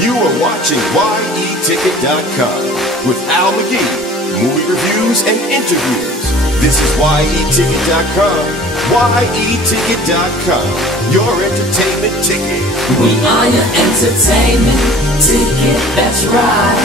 You are watching Yeticket.com with Al McGee, movie reviews and interviews. This is Yeticket.com, Yeticket.com, your entertainment ticket. We are your entertainment ticket, that's right.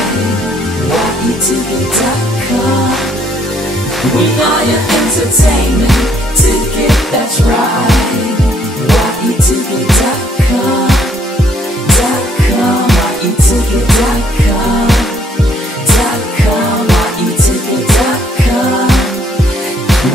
Yeticket.com. We are your entertainment ticket, that's right. Yeticket.com. Yeticket.com. Yeticket.com.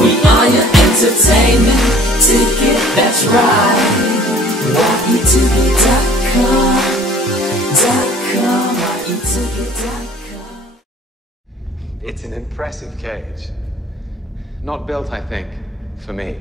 We are your entertainment ticket, that's right. Yeticket.com. Yeticket.com. It's an impressive cage. Not built, I think, for me.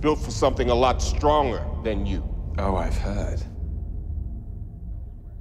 Built for something a lot stronger than you. Oh, I've heard.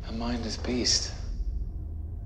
A mindless beast.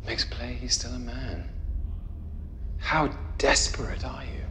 Makes play he's still a man. How desperate are you?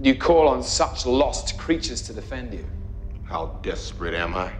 You call on such lost creatures to defend you. How desperate am I?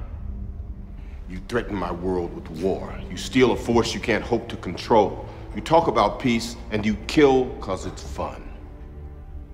You threaten my world with war. You steal a force you can't hope to control. You talk about peace and you kill because it's fun.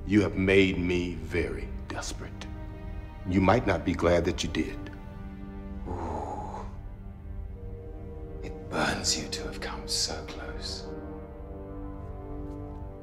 You have made me very desperate. You might not be glad that you did. Ooh. It burns you to have come so close.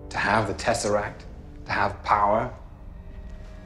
To have the Tesseract, to have power,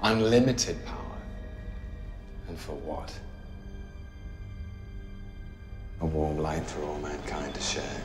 unlimited power. And for what? A warm light for all mankind to share.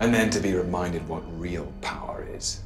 And then to be reminded what real power is.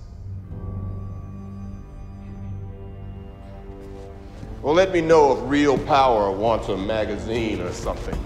Well, let me know if real power wants a magazine or something.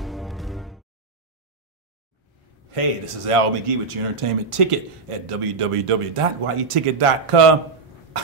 Hey, this is Al McGee with your entertainment ticket at www.yeticket.com.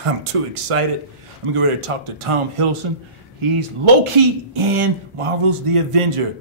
I'm too excited. I'm getting ready to talk to Tom Hiddleston. He's Loki in Marvel's The Avenger,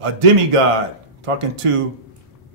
a demigod, talking to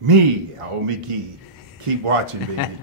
me, Al McGee. Keep watching, baby.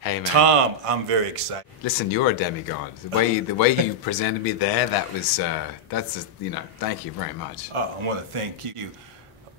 Hey, man. Tom, I'm very excited. Listen, you're a demigod. The way you presented me there, that was, thank you very much. I want to thank you.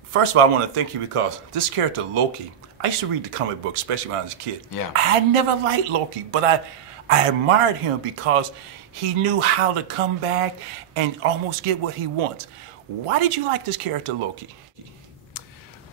First of all, I want to thank you because this character, Loki, I used to read the comic book, especially when I was a kid. Yeah. I had never liked Loki, but I admired him because he knew how to come back and almost get what he wants. Why did you like this character, Loki?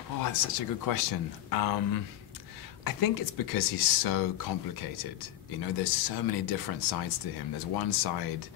Oh, that's such a good question. I think it's because he's so complicated. You know, there's so many different sides to him. There's one side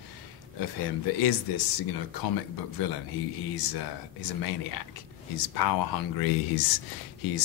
of him that is this, comic book villain. He's a maniac. He's power hungry. He's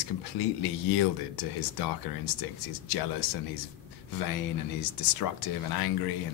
completely yielded to his darker instincts. He's jealous and he's vain and he's destructive and angry.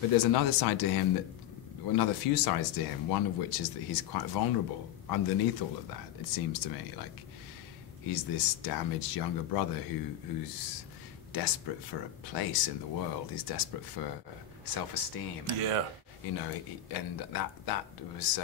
But there's another side to him another few sides to him. One of which is that he's quite vulnerable underneath all of that. It seems to me like. He's this damaged younger brother who's desperate for a place in the world. He's desperate for self-esteem. Yeah. And that was,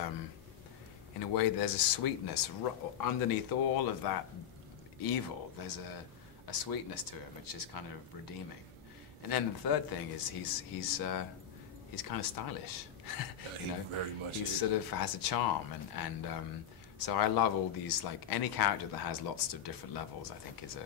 in a way, there's a sweetness underneath all of that evil. There's a sweetness to him, which is kind of redeeming. And then the third thing is he's kind of stylish. Very much. He sort of has a charm and so I love all these, any character that has lots of different levels, I think is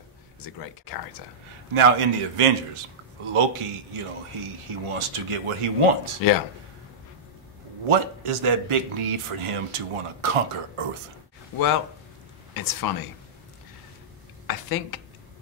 a great character. Now in the Avengers, Loki, he wants to get what he wants. Yeah. What is that big need for him to want to conquer Earth? Well, it's funny. I think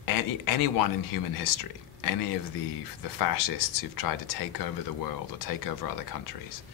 anyone in human history, any of the fascists who've tried to take over the world or take over other countries,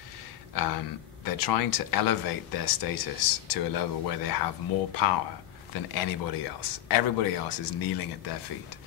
they're trying to elevate their status to a level where they have more power than anybody else. Everybody else is kneeling at their feet.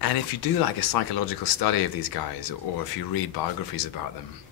And if you do a psychological study of these guys, or if you read biographies about them,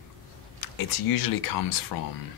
it usually comes from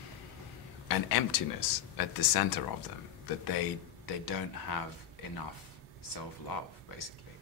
an emptiness at the center of them, that they don't have enough self-love, basically.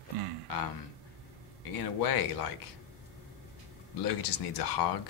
In a way, Loki just needs a hug,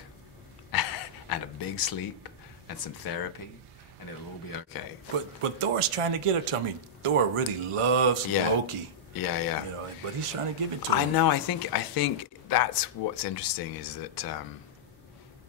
and a big sleep, and some therapy, and it'll all be okay. But Thor's trying to get it to me. Thor really loves Loki. Yeah. But he's trying to give it to him. I know. I think that's what's interesting is that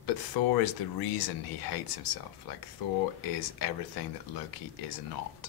But Thor is the reason he hates himself. Like, Thor is everything that Loki is not,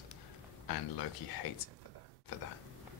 and Loki hates him for that.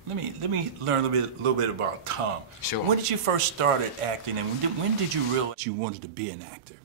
Let me learn a little bit about Tom. Sure. When did you first start acting, and when did you realize you wanted to be an actor?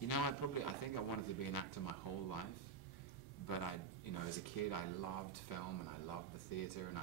You know, I think I wanted to be an actor my whole life. But as a kid, I loved film and I loved the theatre, and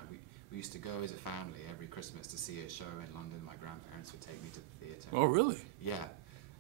we used to go as a family every Christmas to see a show in London. My grandparents would take me to the theatre. Oh, really? Yeah.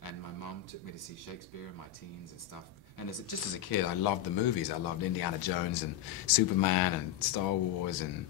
And my mum took me to see Shakespeare in my teens and stuff. And just as a kid, I loved the movies. I loved Indiana Jones and Superman and Star Wars and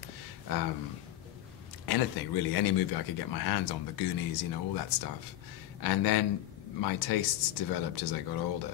anything, really. Any movie I could get my hands on, The Goonies, all that stuff. And then my tastes developed as I got older.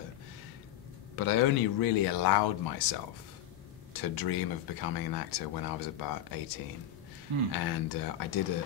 But I only really allowed myself to dream of becoming an actor when I was about 18. And I did a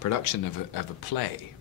production of a play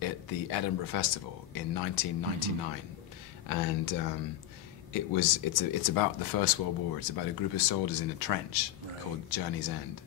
at the Edinburgh Festival in 1999. And it's about the First World War. It's about a group of soldiers in a trench called Journey's End.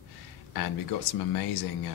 And we got some amazing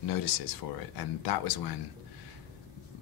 notices for it. And that was when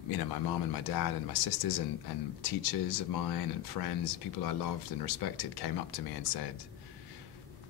my mom and my dad and my sisters and teachers of mine and friends, people I loved and respected, came up to me and said,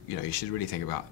you should really think about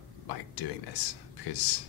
doing this because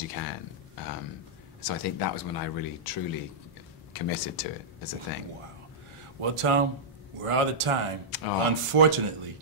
you can. So I think that was when I really truly committed to it as a thing. Wow. Well, Tom, we're out of time, unfortunately.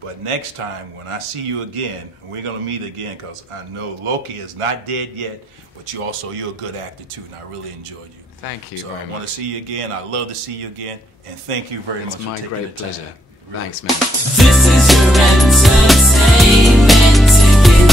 But next time, when I see you again, and we're going to meet again, because I know Loki is not dead yet, but you're a good actor, too, and I really enjoyed you. Thank you so very I much. want to see you again. I'd love to see you again, and thank you very much for taking the time. It's my great pleasure. Thanks, man. This is your entertainment ticket.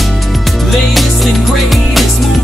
Latest and greatest movie.